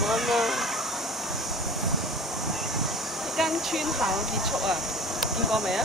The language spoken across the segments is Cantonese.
蚊啦。呢間村行到結束啊，見過未啊？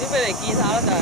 要俾你見下啦，就係。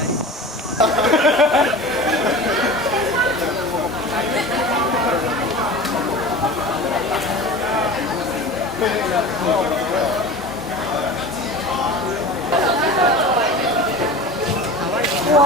哇！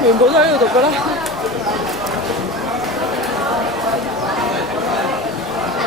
全部都喺度讀㗎啦。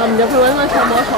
我唔入去揾個臭摸坐。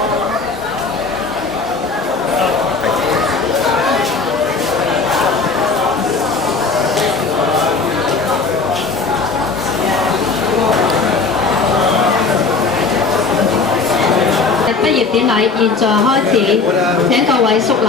畢業典禮現在開始，請各位肅立。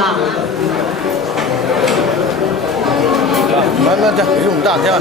慢，这不用大，这样，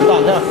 这样。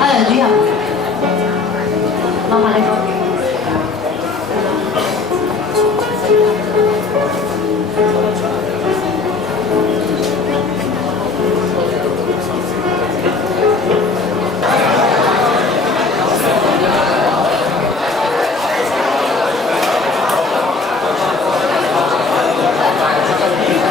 阿梁主任，麻煩你。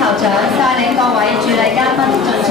校長帶領各位駐禮嘉賓進場。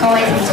各位請坐。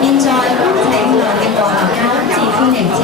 現在請梁敬國校長致歡迎詞。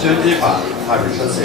張之凡太平出線，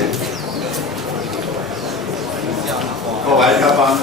各位嘉賓、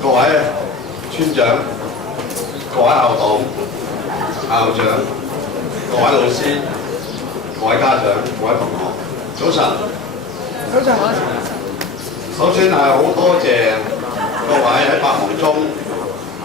各位村長、各位校董、校長、各位老師、各位家長、各位同學，早晨！首先係好多謝各位喺百忙中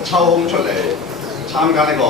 抽空出嚟參加呢個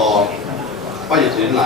畢業典禮。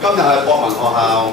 今日係博文學校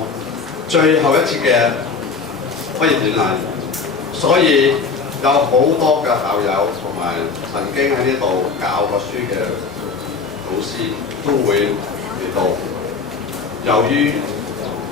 最後一次嘅畢業典禮，所以有好多嘅校友同埋曾經喺呢度教過書嘅老師都會嚟到。由於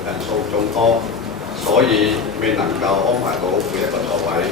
人數眾多，所以未能夠安排到每一個座位，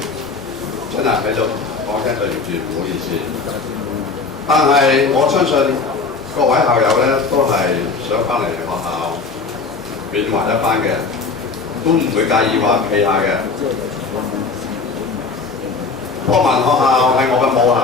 真係喺度講聲對唔住，唔好意思。但係我相信各位校友咧都係想翻嚟學校緬懷一番嘅，都唔會介意話企下嘅。博文學校係我嘅母校，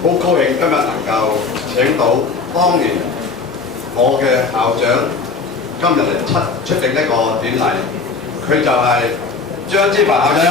好高興今日能夠請到當年我嘅校長今日嚟出席一個典禮，佢就係張之凡校長。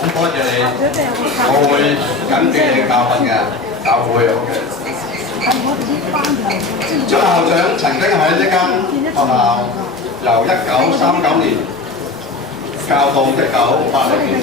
咁多謝你，我會緊記你教訓嘅，教會OK。張校長曾經喺呢間學校由1939年教到1980年，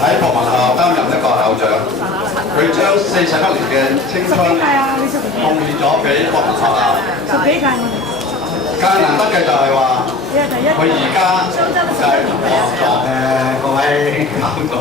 喺博文學校擔任一個校長，佢將41年嘅青春貢獻咗俾博文學校。更難得嘅就係話，佢而家就係同我合作。各位校長、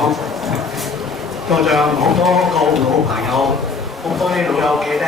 校長好多個老朋友，好多啲老友記咧，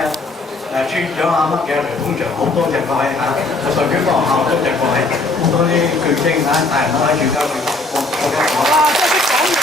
村長啊乜嘅，通常好多謝各位嚇，我代表學校多謝各位，好多啲巨星嚇大人都喺處交流，我嘅我。哇！真係識講嘢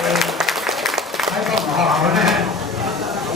啊！喺博文學校咧，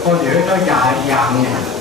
我哋都廿五年。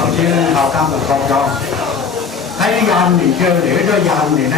頭先校監就講咗，喺25年之後嚟咗25年咧，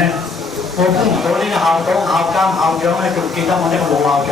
我估唔到呢個校長、校監、校長咧，仲記得我呢個老校長。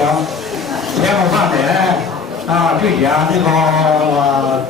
請我翻嚟咧，不如呢個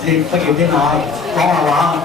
畢業典禮講下話，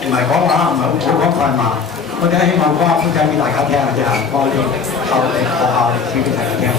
唔係講話，唔係好講快慢。我哋希望講下古仔俾大家聽嘅啫，講啲學校歷史俾大家聽。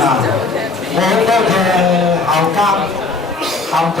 嗱，我好多謝校監、校長。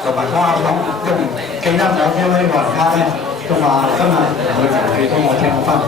同埋講校長都唔記得咗，因為老人家咧都話今日唔會記得我聽我翻嚟。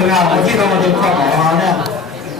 仲有我知道我哋國學校咧，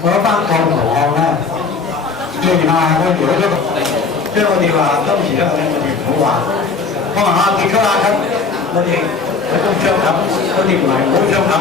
我一班舊同學咧，雖然我哋都即係我哋話當時咧，我哋唔好話國學校結束啦咁，我哋喺度傷感，我哋唔係好傷感，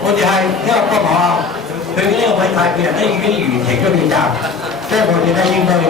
我哋係因為國學校佢呢個偉大嘅人咧已經完成咗練習，即係我哋咧應該係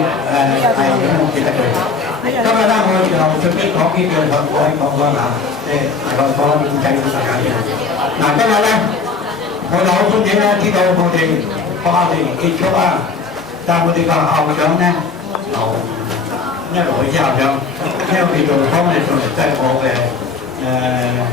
咁樣記得佢。今日咧，我就順便講幾句向各位講講下，即係大概講啲古仔俾大家聽。嗱，今日咧，我就好歡喜咧，知道我哋學校哋結束啦，但係我哋個校長咧，因為我係校長，因為我哋做當你做嚟即係我嘅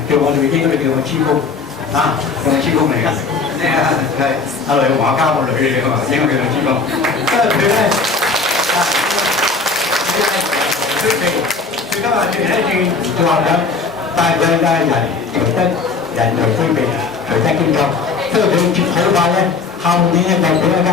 叫我哋應該叫我師公啊，叫我師公嚟㗎。呢係阿雷華家個女嚟㗎嘛，應該叫我師公。因為佢咧佢今日雖然一轉做校長，但係佢嘅人才得人才兼備，才得兼優，所以佢好快咧，後年咧就俾一間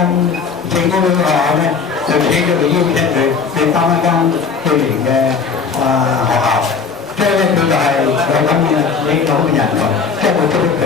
政府學校咧，就請咗佢邀請佢去擔一間對聯嘅學校，即係咧佢就係有咁嘅呢個好嘅人才，即係我祝福佢。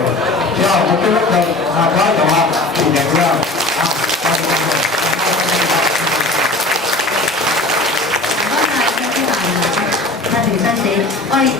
之後我祝福佢各位同學全力以赴啊！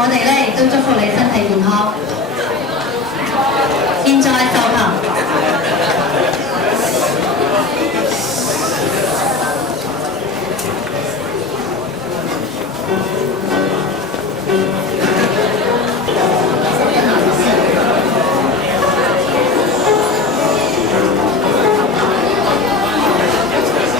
我哋咧亦都祝福你身體健康。現在就行。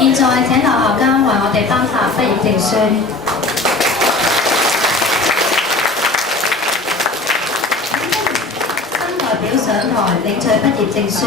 現在請劉校監為我哋頒發畢業證書。新代表上評書。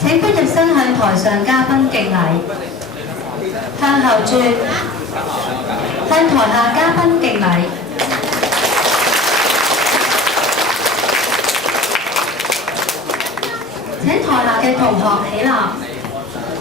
請畢業生向台上嘉賓敬禮，向後轉，向台下嘉賓敬禮。請台下嘅同學起立，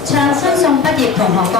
唱新送畢業同學歌。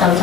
受阻。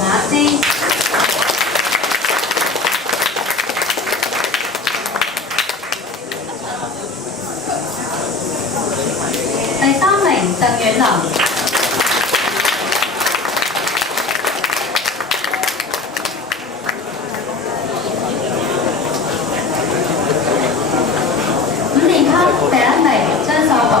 寶。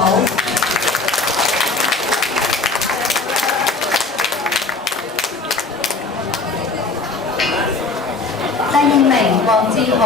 第二名黃志豪。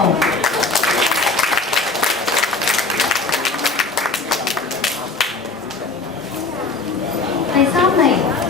第三名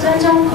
張忠坤。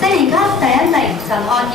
四年級第一名陳漢賢。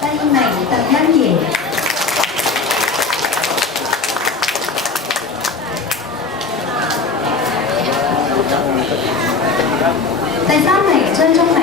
第二名鄧欣怡。第三名張忠明。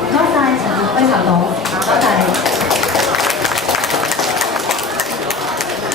唔該晒陳輝校董，多謝你。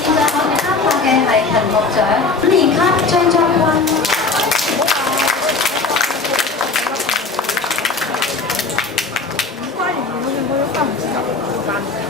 現在我哋頒發嘅係勤學獎，5年級張忠坤。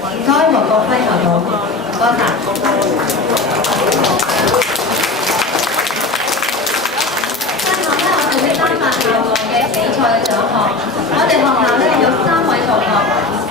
唔該黃國輝校董，唔該晒。頒發校外嘅比賽獎項，我哋學校咧有3位同學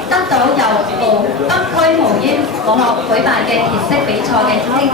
得到由北區無煙網絡舉辦嘅填色比賽嘅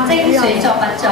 精選作品獎。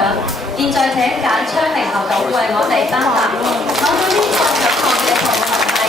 現在請簡昌明校董為我哋頒發。攞到呢個獎項嘅同學係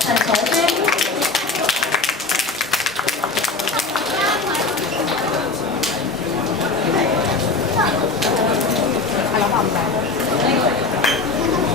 陳楚娟。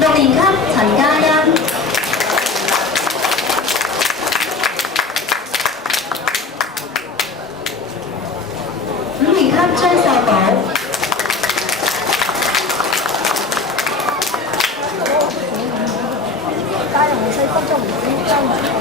6年級陳嘉欣。5年級張秀寶。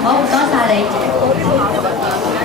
好，唔該晒你，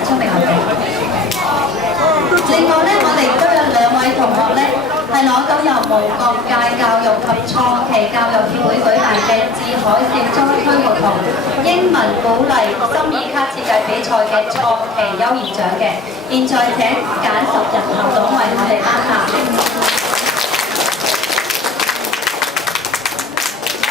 聰明後生。另外咧，我哋都有2位同學咧。係攞到由無國界教育及創期教育協會舉辦嘅致海嘯災區學童英文鼓勵心意卡設計比賽嘅創期優異獎嘅。現在請簡10人校董為我哋頒發。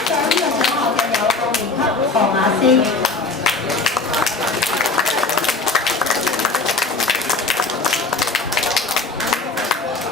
獎呢個獎項嘅有6年級黃雅詩。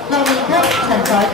6年級陳彩娟。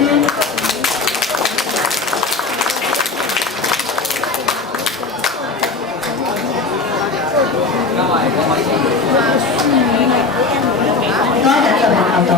唔該緊10人校董。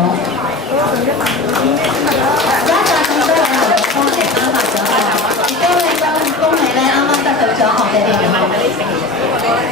而家再咁多位校董幫我哋頒發獎項，亦都恭喜咧啱啱得到獎項嘅同學。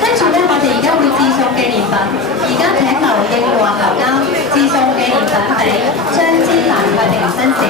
跟住咧，我哋而家會致送紀念品。而家請劉應和校監致送紀念品俾張之蘭太平紳士。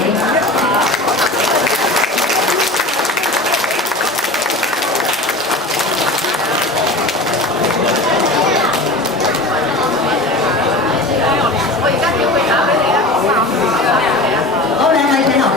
好，2位請留步。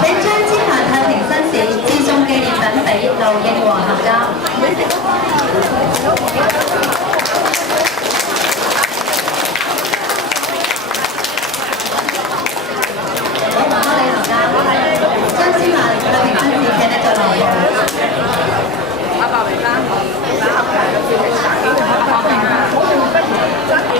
請張之蘭太平紳士致送紀念品俾劉應和校監。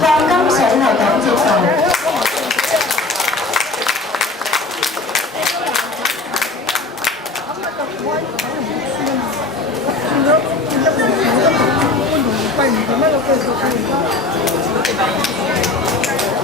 鄺金水校董接受。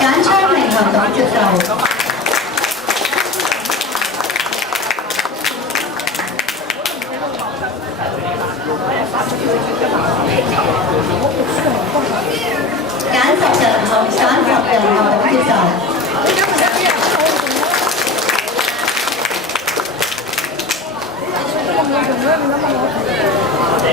簡昌明校董接受。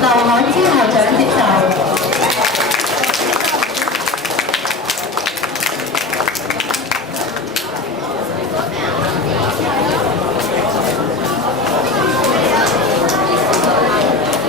劉海之校長接受。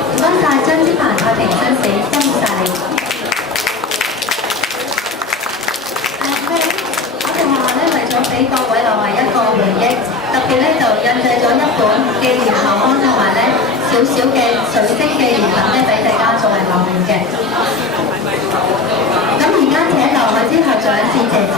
唔該曬張之凡太平紳士，辛苦曬你。我哋學校咧為咗俾各位留下一個回憶，特別咧就印製咗一本紀念校刊同埋咧少少嘅水晶紀念品咧俾大家作為留念嘅。咁而家請劉海之校長致謝詞。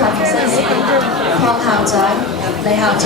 太平紳士、鄺校長、李校長、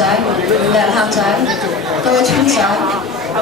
梁校長、各位村長、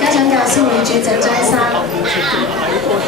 家長教師會主席張生、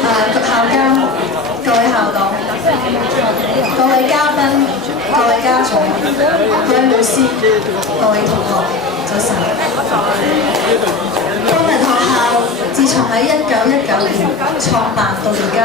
校監、各位校董、各位嘉賓、各位家長、各位老師、各位同學，早晨。公民學校自從喺1919年創辦到而家，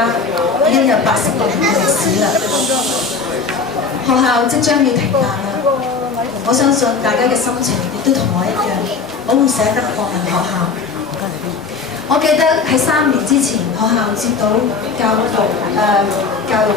已經有86年嘅歷史啦。學校即將要停辦啦，我相信大家嘅心情亦都同我一樣，我會捨得國民學校。我記得喺3年之前，學校接到教育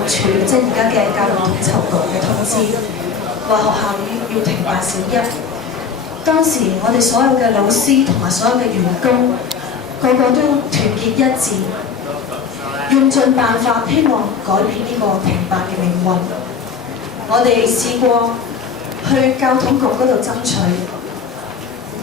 處，即係而家嘅教育統籌局嘅通知，話學校要停辦小一。當時我哋所有嘅老師同埋所有嘅員工，個個都團結一致，用盡辦法希望改變呢個停辦嘅命運。我哋試過去教統局嗰度爭取，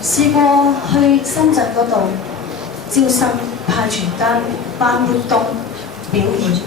試過去深圳嗰度招生、派傳單、辦活動、表演，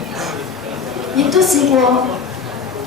亦都試過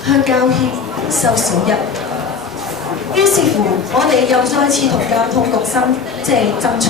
向教協收小一。於是乎，我哋又再次同教統局爭取，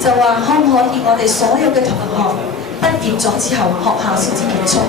就話可唔可以我哋所有嘅同學畢業咗之後，學校先至結束。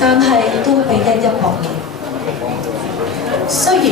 但係都被一一駁回。雖然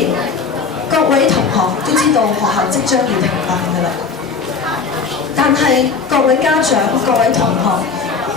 各位同學都知道學校即將要停辦㗎啦，但係各位家長、各位同學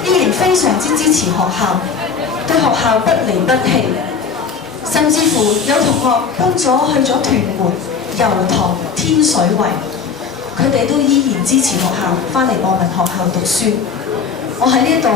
依然非常之支持學校，對學校不離不棄，甚至乎有同學搬咗去咗屯門、油塘、天水圍，佢哋都依然支持學校返嚟國民學校讀書。我喺呢度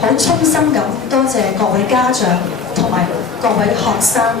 好衷心咁多謝各位家長同埋各位學生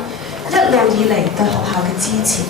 一路以嚟對學校嘅支持。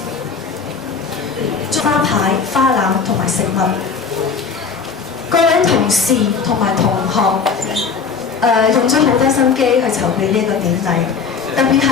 花牌、花籃同埋食物，各位同事同埋同學用咗好多心機去籌備呢個典禮，特別係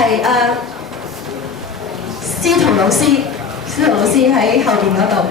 司徒老師喺後邊嗰度，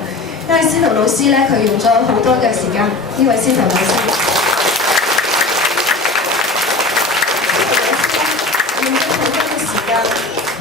因為司徒老師咧佢用咗好多嘅時間，呢位司徒老師。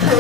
去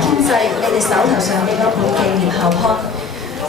編製你哋手頭上嘅嗰本紀念校刊。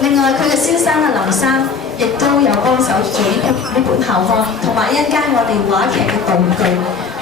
另外佢嘅先生林生亦都有幫手做呢本校刊，同埋一陣間我哋話劇嘅道具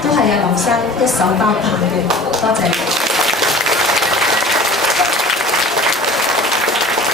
都係林生一手包辦嘅，多謝。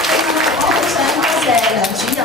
另外我好想多謝梁主任，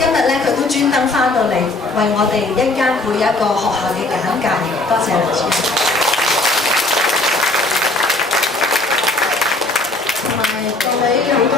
今日咧佢都專登翻到嚟為我哋一陣間會有一個學校嘅簡介，多謝梁主任。各位好多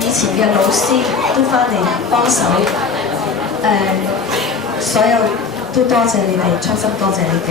以前嘅老師都翻嚟幫手，所有都多謝你哋，衷心多謝你哋。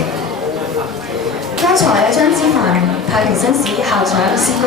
剛才張之凡太平紳士校長師公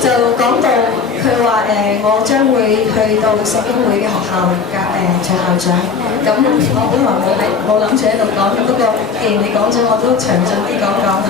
就講到，佢話我將會去到聖公會嘅學校做校長。咁我本來冇諗住喺度講，不過既然你講咗，我都詳盡啲講啦。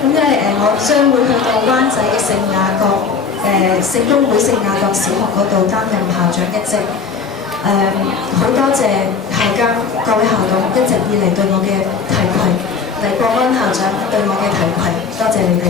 咁因為我將會去到灣仔嘅聖雅各聖公會聖雅各小學嗰度擔任校長一職。好多謝校監各位校董一直以嚟對我嘅提攜，黎國安校長對我嘅提攜，多謝你哋。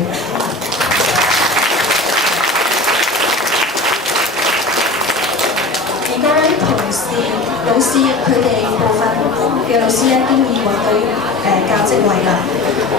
而各位同事、老師，佢哋部分嘅老師咧經已獲取教職位啦。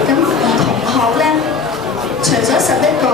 咁而同學咧，除咗11個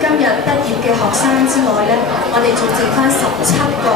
今日畢業嘅學生之外咧，我哋仲剩翻17個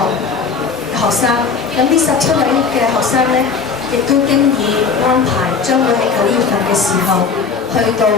學生。咁呢17位嘅學生咧，亦都經已安排將會喺9月份嘅時候去到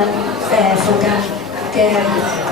附近嘅，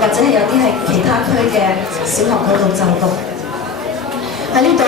或者係有啲係其他區嘅小學嗰度就讀。喺呢度，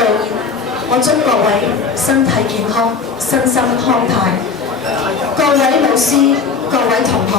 我祝各位身體健康、身心康泰。各位老師、各位同學，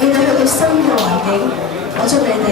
你哋去到新嘅環境，我祝你哋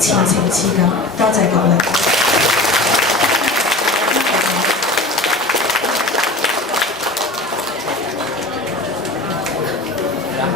前程似錦。多謝各位。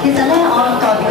其實咧，我代表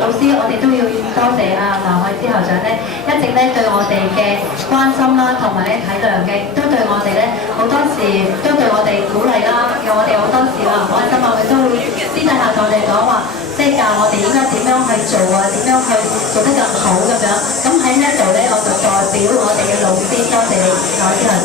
老師，我哋都要多謝梁愛詩校長咧，一直咧對我哋嘅關心啦，同埋咧體諒嘅，都對我哋咧好多時都對我哋鼓勵啦，有我哋好多時話唔開心啊，佢都會私底下同我哋講話，即係教我哋應該點樣去做啊，點樣去做得更好咁樣。咁喺呢一度咧，我就代表我哋嘅老師，多謝你，愛詩校長。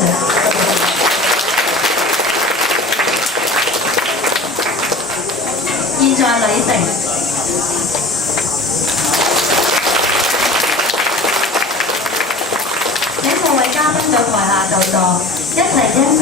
現在禮成。請各位嘉賓到台下就座，一齊欣賞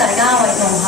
大家為同學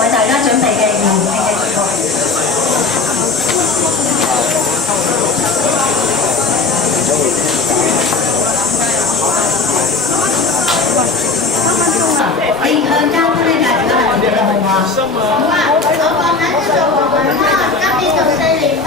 為大家準備嘅延慶嘅節目。你向嘉賓咧介紹下自己好唔好啊？好啊！我個名叫做黃文康，今年讀4年班。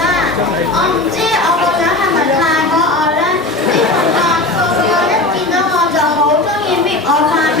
我唔知我個樣係咪太可愛咧？啲同學個個一見到我就好中意搣我塊面。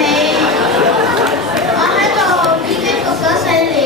我喺度已經讀咗4年，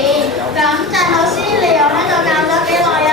咁鄭老師你又喺度教咗幾耐啊？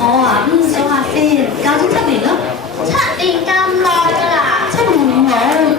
我啊，數下先，教咗7年咯。7年咁耐㗎啦7年冇，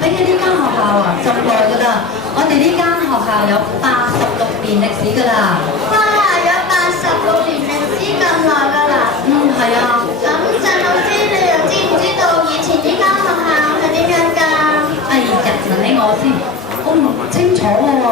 比起呢間學校啊，就耐㗎啦。我哋呢間學校有86年歷史㗎啦。哇！有86年歷史咁耐㗎啦。係啊。咁鄭老師你又知唔知道以前呢間學校係點樣㗎？哎呀，問起我先，我唔清楚喎。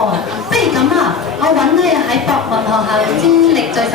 不如咁啊，我揾咧喺博文學校資歷最深、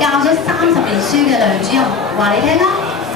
教咗30年書嘅梁主任話你聽啦。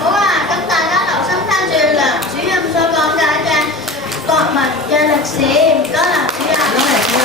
好啊，咁大家留心聽住梁主任所講解嘅博文嘅歷史。唔該梁主任。唔該梁主任。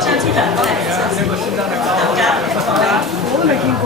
張之良多謝大家，我都未見過。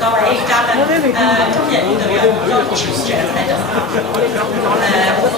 各位嘉賓，今日呢度有好多村長喺度，好多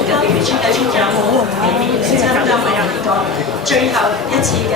嘅村嘅村長裏面參加我哋呢個最後一次嘅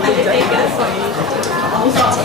畢業禮嘅，好多謝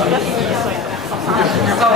各位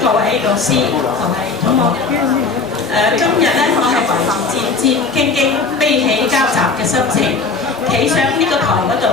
各位老師同埋同學。今日咧，我係懷住戰戰兢兢、悲喜交集嘅心情，企上呢個台嗰度，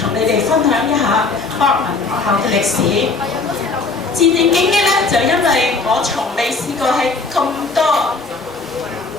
同你哋分享一下博文學校嘅歷史。戰戰兢兢咧，就因為我從未試過喺咁多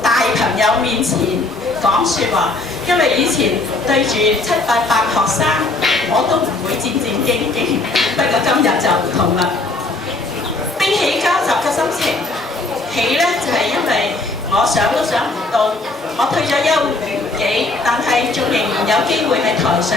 大朋友面前講説話，因為以前對住7、8、8學生，我都唔會戰戰兢兢。不過今日就唔同啦，悲喜交集嘅心情。起咧就係因為我想都想唔到，我退咗休年幾，但係仲仍然有機會喺台上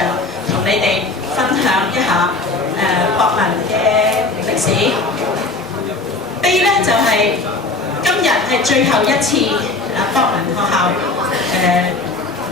同你哋分享一下博文嘅歷史。悲咧就係今日係最後一次博文學校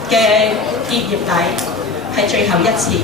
嘅結業禮，係最後一次。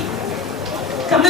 咁咧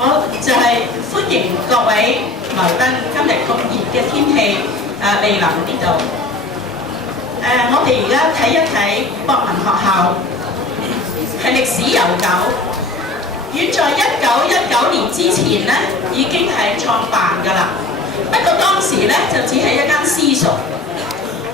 我就係歡迎各位來賓，今日咁熱嘅天氣。嚟臨呢度，我哋而家睇一睇博文學校係歷史悠久，遠在1919年之前咧已經係創辦㗎啦。不過當時咧就只係一間私塾。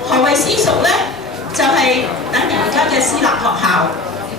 何謂私塾咧？就係等於而家嘅私立學校，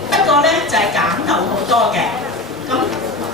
不過咧就係簡陋好多嘅。咁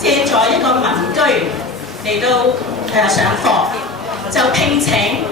借助一個民居嚟到上課，就聘請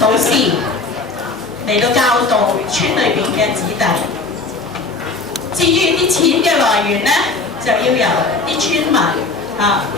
老師嚟到教導村裏邊嘅子弟。至於啲錢嘅來源咧，就要由啲村民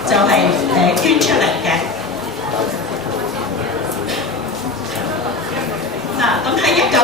就係捐出嚟嘅。咁喺1919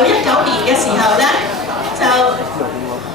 年嘅時候咧，就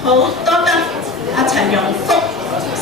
好多得陳容福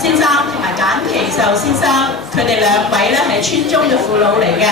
先生同埋簡其壽先生，佢哋2位咧係村中嘅父老嚟嘅。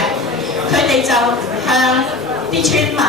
佢哋就向啲村民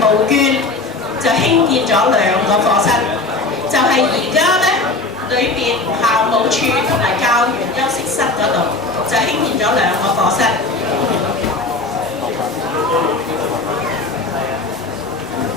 募捐，就興建咗2個課室，就係而家咧裏邊校務處同埋教員休息室嗰度就興建咗2個課室。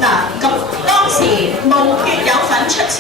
嗱，咁當時募捐有份出錢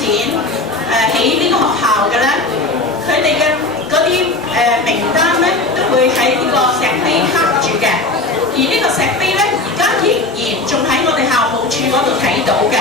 起呢個學校嘅咧，佢哋嘅嗰啲名單咧都會喺呢個石碑刻住嘅，而呢個石碑咧而家仍然仲喺我哋校務處嗰度睇到嘅，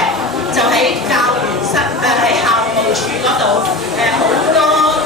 就喺教員室喺校務處嗰度好多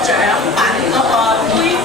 獎品嗰個杯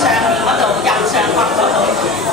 上面嗰度右上角嗰度，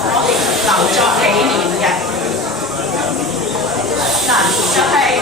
我哋留作紀念嘅。嗱，就係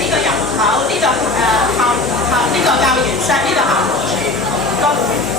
呢個入口，呢個呢個教員室，呢個校務處個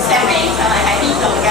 石碑就係喺呢度嘅，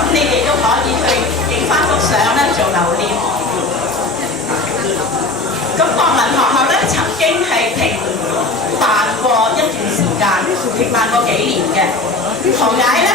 咁你哋都可以去影翻幅相咧做留念。咁國民學校咧曾經係停辦過一段時間，停辦過幾年嘅。何解咧？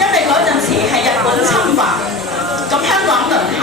因為嗰陣時係日本侵華，咁香港淪陷，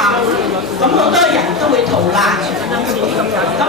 咁好多人都會逃難。咁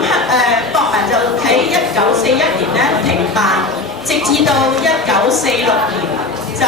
國民就喺1941年咧停辦，直至到1946年就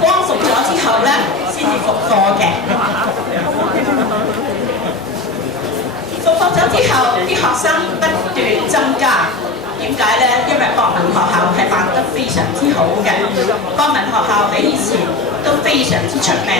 光復咗之後咧先至復課嘅。復課咗之後，啲學生不斷增加。點解咧？因為國民學校係辦得非常之好嘅，國民學校喺以前都非常之出名。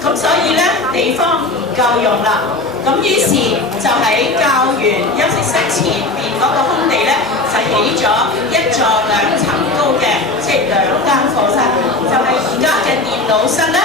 咁所以咧地方唔夠用啦，咁於是就喺教員休息室前面嗰個空地咧，就起咗一座2層高嘅，即係2間課室，就係而家嘅電腦室咧，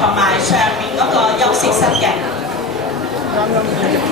同埋上面嗰個休息室嘅。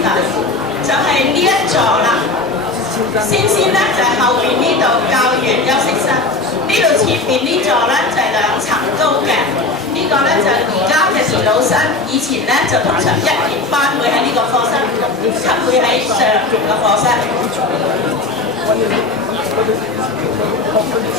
嗱，就係呢一座啦。先咧就係後邊呢度教員休息室，呢度前邊呢座咧就係2層高嘅。呢個咧就係而家嘅電腦室，以前咧就通常1年班會喺呢個課室，級會喺上邊嘅課室。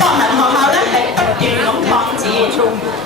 國民學校咧係不斷咁擴展，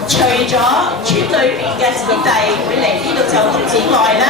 除咗村裏邊嘅子弟會嚟呢度就讀之外咧，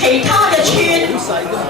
其他嘅村，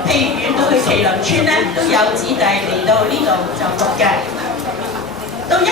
譬如遠到去麒麟村咧，都有子弟嚟到呢度就讀嘅。到1950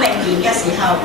年嘅時候，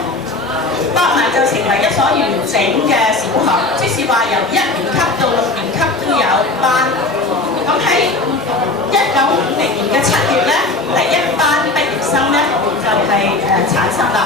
國民就成為一所完整嘅小學，即是話由1年級到6年級都有班。咁喺1950年嘅7月咧，第1班畢業生咧就係產生啦。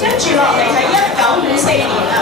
跟住落嚟係1954年啦，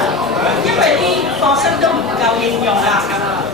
因為啲課室都唔夠應用啦，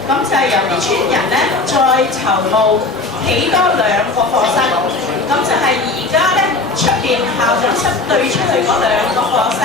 咁就係由啲村人咧再籌募起多2個課室，咁就係而家咧出邊校長室對出去嗰2個課室。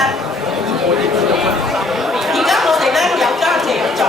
而家我哋咧有間就作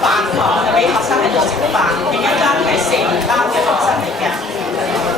飯堂，係俾學生喺度食飯，另一間係4年班嘅課室嚟嘅。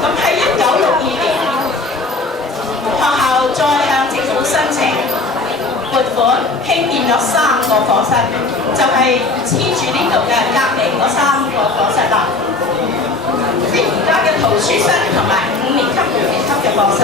咁喺1962年，學校再向政府申請撥款興建咗3個課室，就係黐住呢度嘅隔離嗰3個課室啦。即係而家嘅圖書室同埋5年級、6年級嘅課室。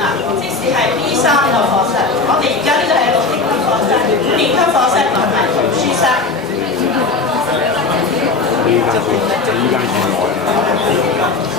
嗱，即使係呢3個課室，我哋而家呢個係6年級課室、5年級課室同埋圖書室。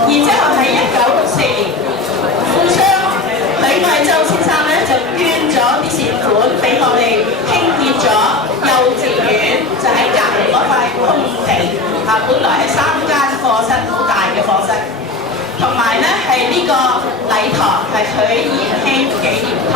然之後喺1964年，富商許毅洲先生咧就捐咗啲善款俾我哋興建咗幼稚園，就喺隔離嗰塊空地本來係3間課室，好大嘅課室，同埋咧係呢個禮堂係許賢興紀念堂。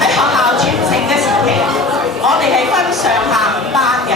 喺學校傳承嘅時期，我哋係分上下5班嘅。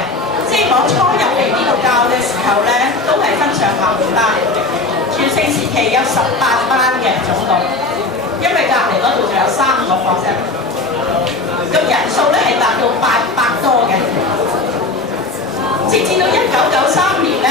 即係我初入嚟呢度教嘅時候咧，都係分上下5班。傳承時期有18班嘅總共，因為隔離嗰度就有3個課室，咁人數咧係達到800多嘅。直至到1993年咧，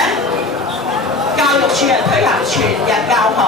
教育處係推行全日教學。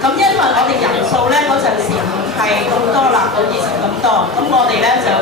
咁因為我哋人數咧嗰陣時唔係咁多啦，到以前咁多，咁我哋咧就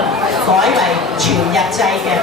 改為全日制嘅。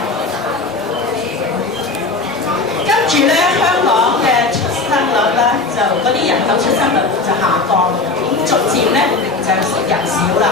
跟住咧，香港嘅出生率咧，就嗰啲人口出生率就下降，咁逐漸咧就人少啦。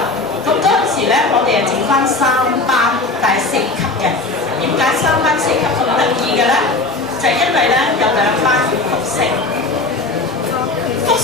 咁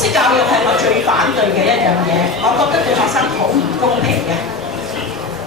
式教育係我最反對嘅一樣嘢，我覺得對學生好唔公平嘅。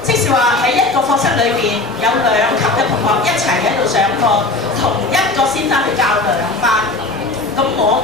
即是話喺一個課室裏邊有2級嘅同學一齊喺度上課，同一個先生去教2班。咁我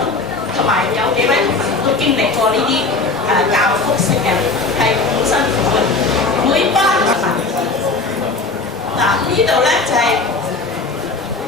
同埋有幾位同學都經歷過呢啲教複式嘅，係好辛苦嘅。每班嗱呢度咧就係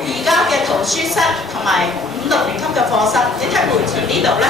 而家嘅圖書室同埋5、6年級嘅課室，你睇門前呢度咧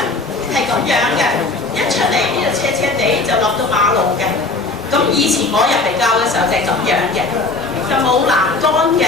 係咁樣嘅，一出嚟呢度斜斜地就落到馬路嘅。咁以前我入嚟教嘅時候就係咁樣嘅，就冇欄杆嘅。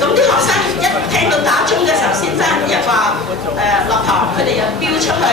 咁啲學生一聽到打鐘嘅時候，先生一話落堂，佢哋又飆出去，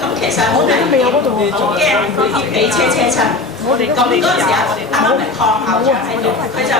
咁其實好危險，好驚會跌俾車親。咁嗰陣時啱啱係抗校長喺度，佢就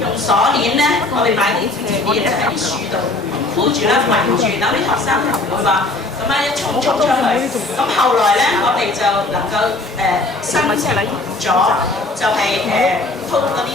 用鎖鏈咧，我哋買啲鐵鏈喺啲樹度箍住啦，圍住，等啲學生唔會話咁樣一衝出去。咁後來咧，我哋就能夠申請咗，就係鋪嗰啲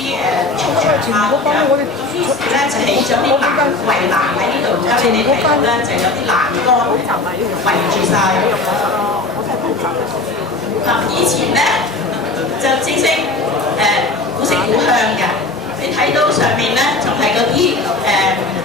操場啊咁樣。於是咧就起咗啲圍欄喺呢度，而家你哋睇到咧就有啲欄杆圍住晒。嗱，以前咧就正式古色古香嘅。你睇到上面咧，仲係嗰啲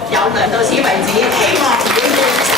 有量到此為止，希望唔會亂親。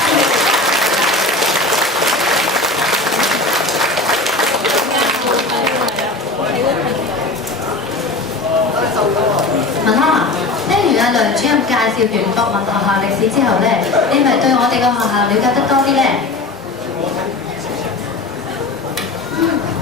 文康啊，聽完阿梁主任介紹完博文學校歷史之後咧，你咪對我哋個學校了解得多啲咧？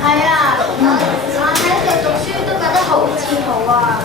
係啊，我喺度讀書都覺得好自豪啊！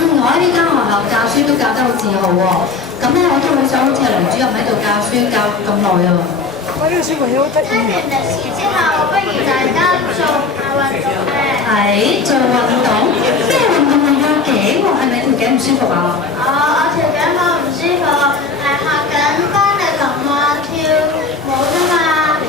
我喺呢間學校教書都教得好自豪喎。咁咧，我都好想好似梁主任喺度教書教咁耐啊。聽完歷史之後，不如大家做下運動咧。係做運動，咩運動啊？壓頸喎，係咪條頸唔舒服啊？我條頸好唔舒服，係學緊班嘅同學跳舞啫嘛。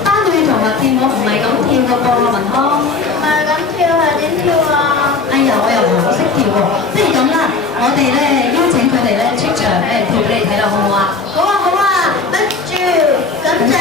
班裏同學跳舞唔係咁跳嘅噃，文康。唔係咁跳係點跳啊？哎呀，我又唔係好識跳喎。不如咁啦，我哋咧邀請佢哋咧出場咧跳俾你睇啦，好唔好啊？好啊好啊，跟住咁就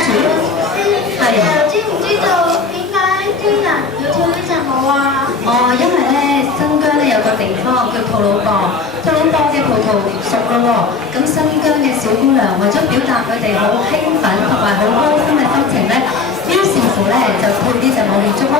又知唔知道點解啲人要跳呢隻舞啊？哦，因為咧新疆咧有個地方叫吐魯邦，吐魯邦嘅葡萄熟咯喎，咁新疆嘅小姑娘為咗表達佢哋好興奮同埋好開心嘅心情咧，於是乎咧就跳呢隻舞慶祝咯。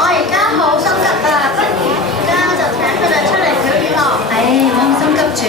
我而家好心急啊，不如而家就請佢哋出嚟表演咯。唔好咁心急住，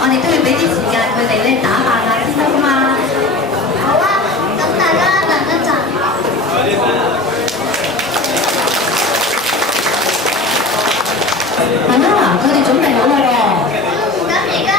我哋都要俾啲時間佢哋咧打扮下先得㗎嘛。好啊，咁大家等一陣。係啦，佢哋準備好啦喎。咁而家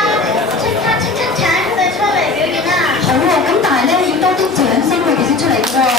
即刻請佢哋出嚟表演啦。好喎，咁但係咧要多啲掌聲佢哋先出嚟㗎喎。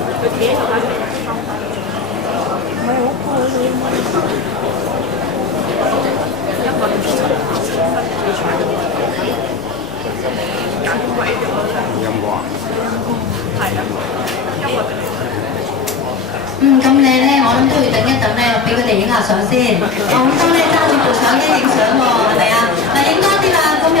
咁你咧，我諗都要等一等咧，俾佢哋影下相先。我好多咧揸住部相機影相喎，係咪啊？嗱，影多啲啦，今日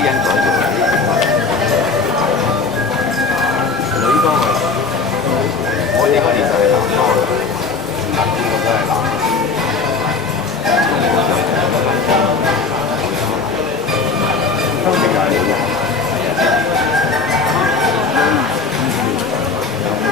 基因改造女多嘅，我哋嗰年就係男多嘅，呢個都係男。都點解呢個？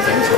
整錯。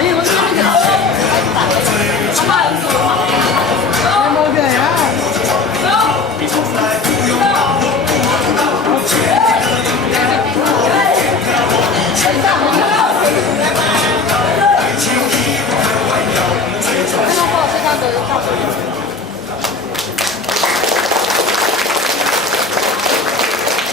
你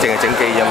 淨係整機啫嘛，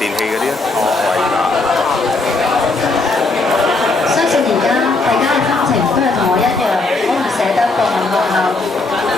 電器嗰啲啊，相信而家大家嘅心情都係同我一樣，好唔捨得國民學校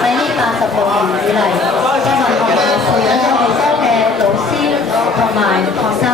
喺呢86年以嚟，國民學校培養咗好多嘅老師同埋學生。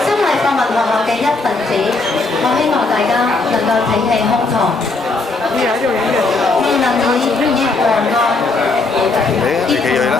身為國民學校嘅一份子，我希望大家能夠挺起胸膛，未能以和愛你企佢啦。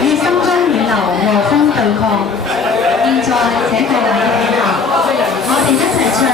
與心中暖流和風對抗。現在請各位起立，我哋一齊唱《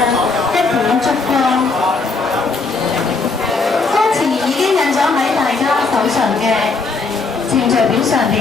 一片燭光》。歌詞已經印咗喺大家手上嘅程序表上邊。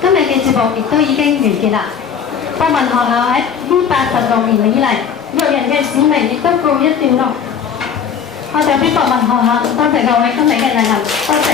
今日嘅節目亦都已經完結啦。國民學校喺呢86年以嚟，育人嘅使命亦都告一段落。我代表國民學校多謝各位今日嘅蒞臨，多謝。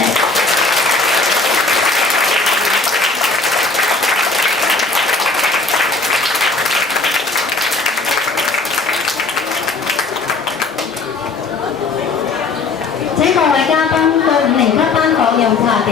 請各位嘉賓對5年級頒獎用茶點，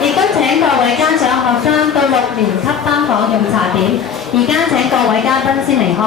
亦都請各位家長學生對6年級頒獎用茶點。而家請各位嘉賓先離開，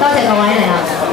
多謝各位嚟啦。